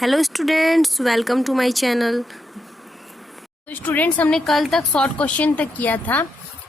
Hello students, welcome to my channel. तो students, हमने कल तक शॉर्ट क्वेश्चन तक किया था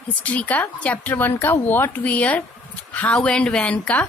हिस्ट्री का, चैप्टर 1 का, what, where, how and when का।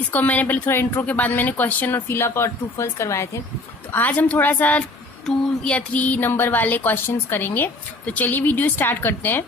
इसको मैंने पहले थोड़ा इंट्रो के बाद मैंने क्वेश्चन और फिलअप और ट्रू फॉल्स करवाए थे। तो आज हम थोड़ा सा 2 या 3 नंबर वाले क्वेश्चंस करेंगे। तो चलिए वीडियो स्टार्ट करते हैं।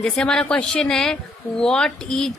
जैसे हमारा क्वेश्चन है व्हाट इज,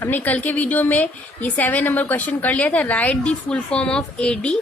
हमने कल के वीडियो में ये 7 नंबर क्वेश्चन कर लिया था। Write the full form of AD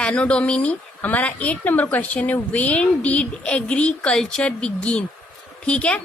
anno domini. हमारा 8 नंबर क्वेश्चन है व्हेन डिड एग्रीकल्चर बिगिन। ठीक है,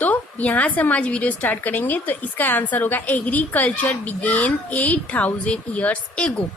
तो यहाँ से हम आज वीडियो स्टार्ट करेंगे। तो इसका आंसर होगा एग्रीकल्चर बिगेन 8000 ईयर्स एगो।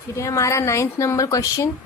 फिर है हमारा 9th number question,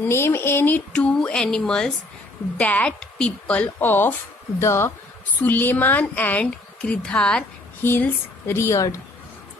name any 2 animals that people of the Suleman and Kirthar hills reared.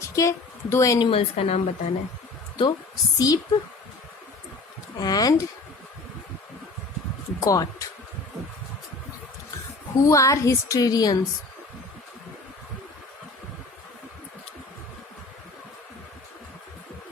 ठीक है, 2 एनिमल्स का नाम बताना है। तो सीप एंड गॉट। Who are historians?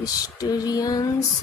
Historians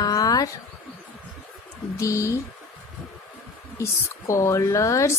are the scholars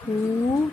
who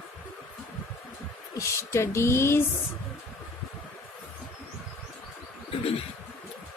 studies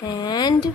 and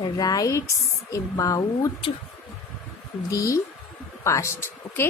writes about the past। Okay,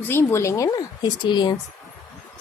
उसे ही बोलेंगे ना हिस्टोरियंस।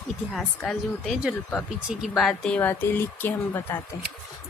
इतिहासकार जो होते हैं, जो पीछे की बातें लिख के हमें बताते हैं।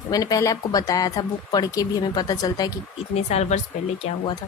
तो मैंने पहले आपको बताया था, बुक पढ़ के भी हमें पता चलता है कि इतने साल वर्ष पहले क्या हुआ था।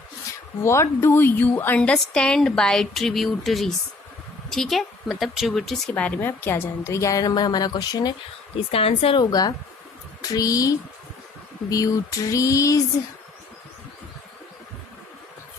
What do you understand by tributaries? ठीक है, मतलब ट्रिब्यूटरीज के बारे में आप क्या जानते हो। 11 नंबर हमारा क्वेश्चन है। तो इसका आंसर होगा tributaries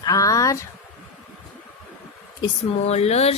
are smaller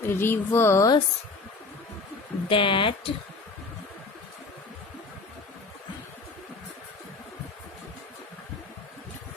rivers that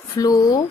flow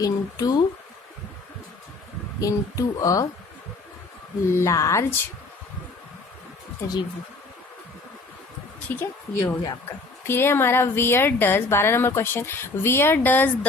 into a large river। ठीक है, ये हो गया आपका। फिर है हमारा where does, 12 number question, where does the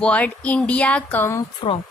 word India come from?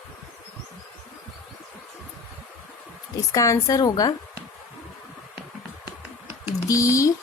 इसका आंसर होगा the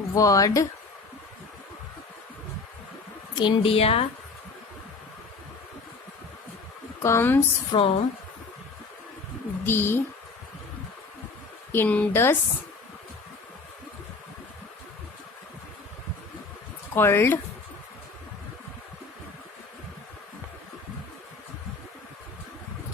word India comes from the Indus called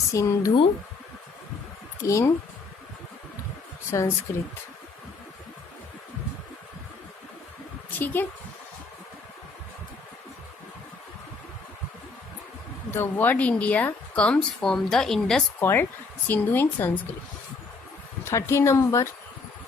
Sindhu in Sanskrit. ठीक है, the word India comes from the Indus called Sindhu in Sanskrit. 30 number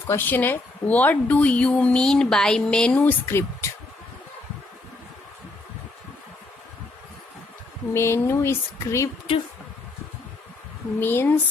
question है what do you mean by manuscript? Manuscript means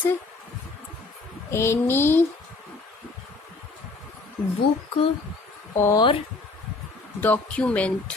any book or document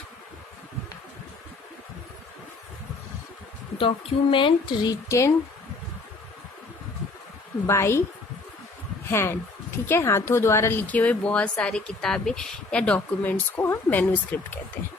written by hand। ठीक है, हाथों द्वारा लिखे हुए बहुत सारे किताबें या डॉक्यूमेंट्स को हम मैन्युस्क्रिप्ट कहते हैं।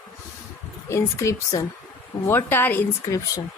Inscription, what are inscription?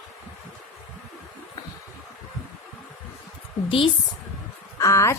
These are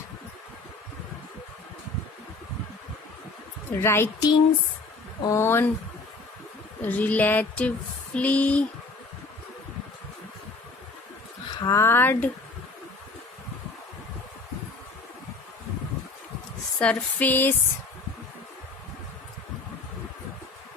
writings on relatively hard surface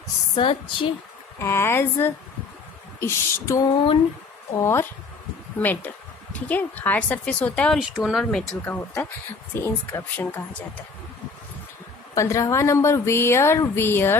such as stone or metal। ठीक है, हार्ड सरफेस होता है और स्टोन और मेटल का होता है, इसे इंस्क्रिप्शन कहा जाता है। 15वां नंबर, वेयर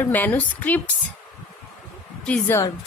मैन्युस्क्रिप्ट्स प्रिजर्व्ड।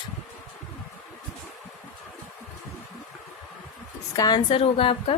इसका आंसर होगा आपका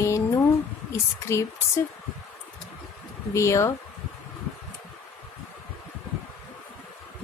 manuscripts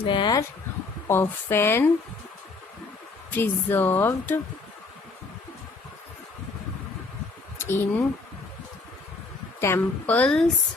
were often preserved in temples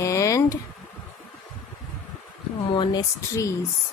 and monasteries.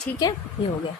ठीक है, ये हो गया।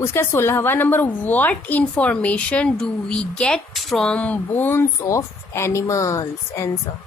उसका 16वां number, what information do we get from bones of animals? Answer,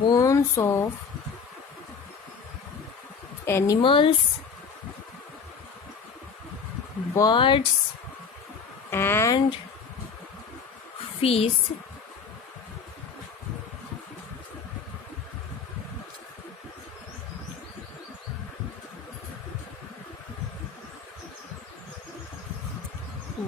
bones of animals, birds and fish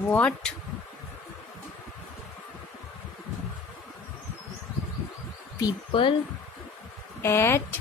what people ate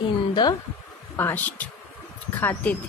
in the past, खाते थे।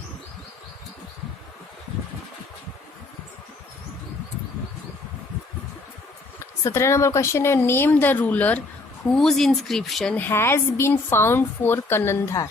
सत्रह नंबर क्वेश्चन है, name the ruler whose inscription has been found for Kandahar.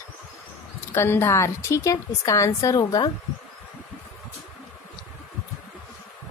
Kandahar, ठीक है, इसका answer होगा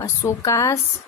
अशोकास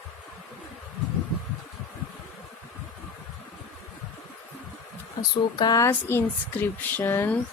inscription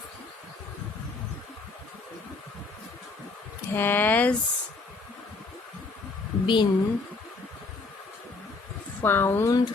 has been found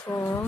from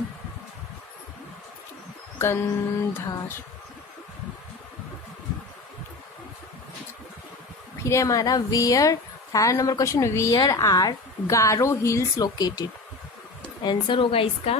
Kandahar. फिर है हमारा where, 18 number question, where are Garo hills located? Answer होगा इसका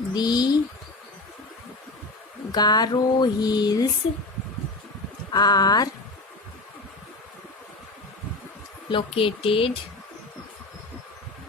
the Garo hills are located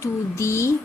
to the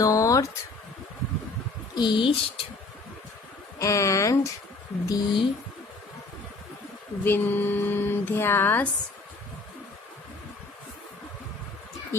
north east and the Vindhyas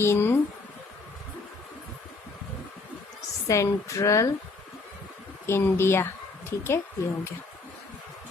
in central India. ठीक है, ये हो गया।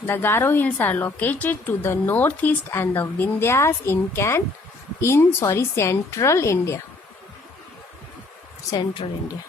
The Garo hills are located to the north east and the Vindhyas in central India. Central India.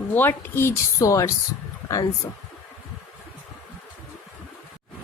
What is source? Answer,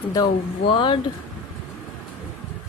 the word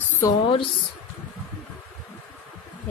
source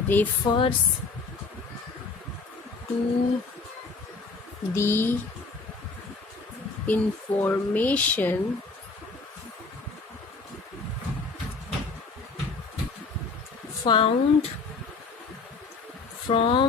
refers to the information found from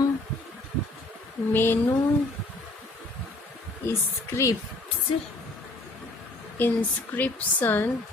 manuscripts, inscription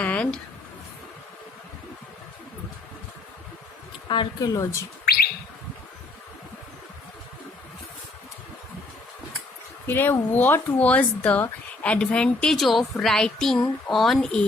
and archaeology। फिर है, what was the advantage of writing on a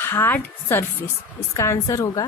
hard surface? इसका answer होगा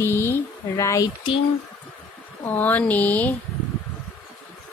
the writing on a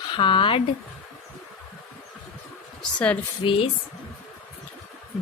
hard surface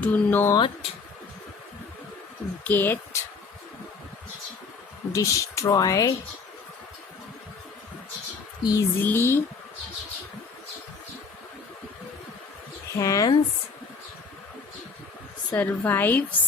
do not get destroyed easily, hence survives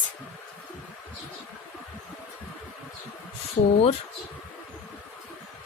for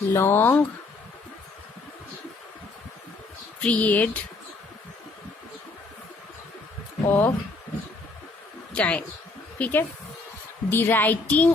long period of time. ठीक है. The writing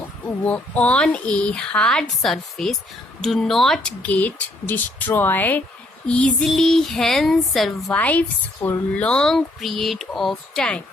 on a hard surface do not get destroyed easily, hence survives for long period of time.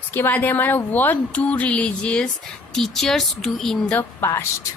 उसके बाद है हमारा what do religious teachers do in the past.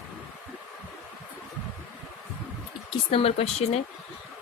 21 number question है.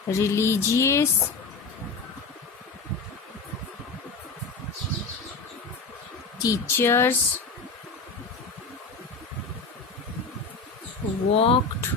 religious teachers walked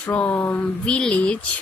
from village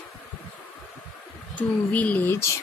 to village,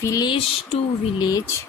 village to village,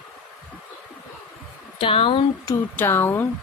town to town,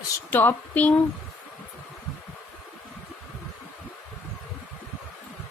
stopping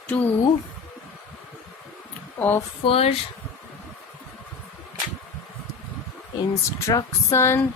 to offer instruction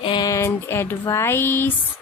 and advice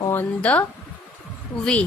on the way.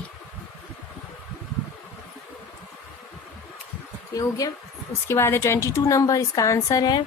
ये हो गया. उसके बाद है 22 number. इसका answer है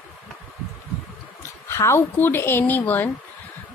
how could anyone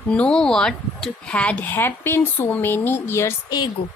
know what had happened so many years ago.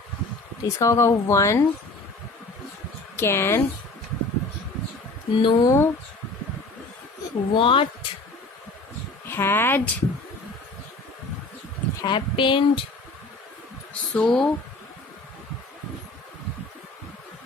तो इसका होगा one can know what had happened so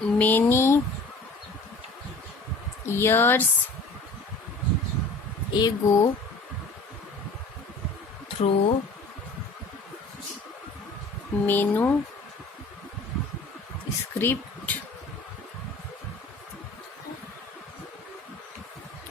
many years ago through menu script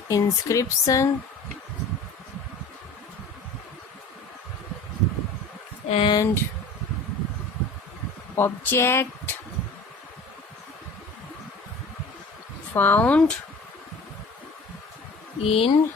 inscription and object found in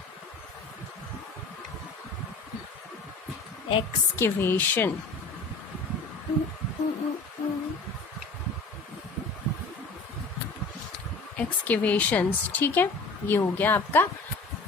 excavation. Excavations. ठीक है. ये हो गया आपका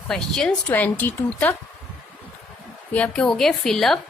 questions 22 तक. ये आपके हो गए fill up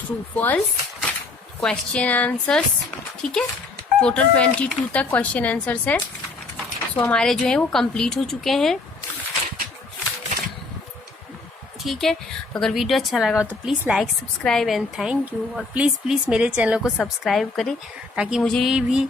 true false question answers. ठीक है. टोटल 22 तक क्वेश्चन आंसर्स हैं. सो हमारे जो है वो कंप्लीट हो चुके हैं. ठीक है. तो अगर वीडियो अच्छा लगा हो तो please like subscribe and thank you. और प्लीज़ मेरे चैनल को सब्सक्राइब करें ताकि मुझे भी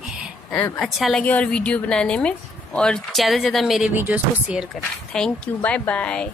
अच्छा लगे और वीडियो बनाने में, और ज़्यादा से ज़्यादा मेरे वीडियोस को शेयर करें. Thank you. Bye bye.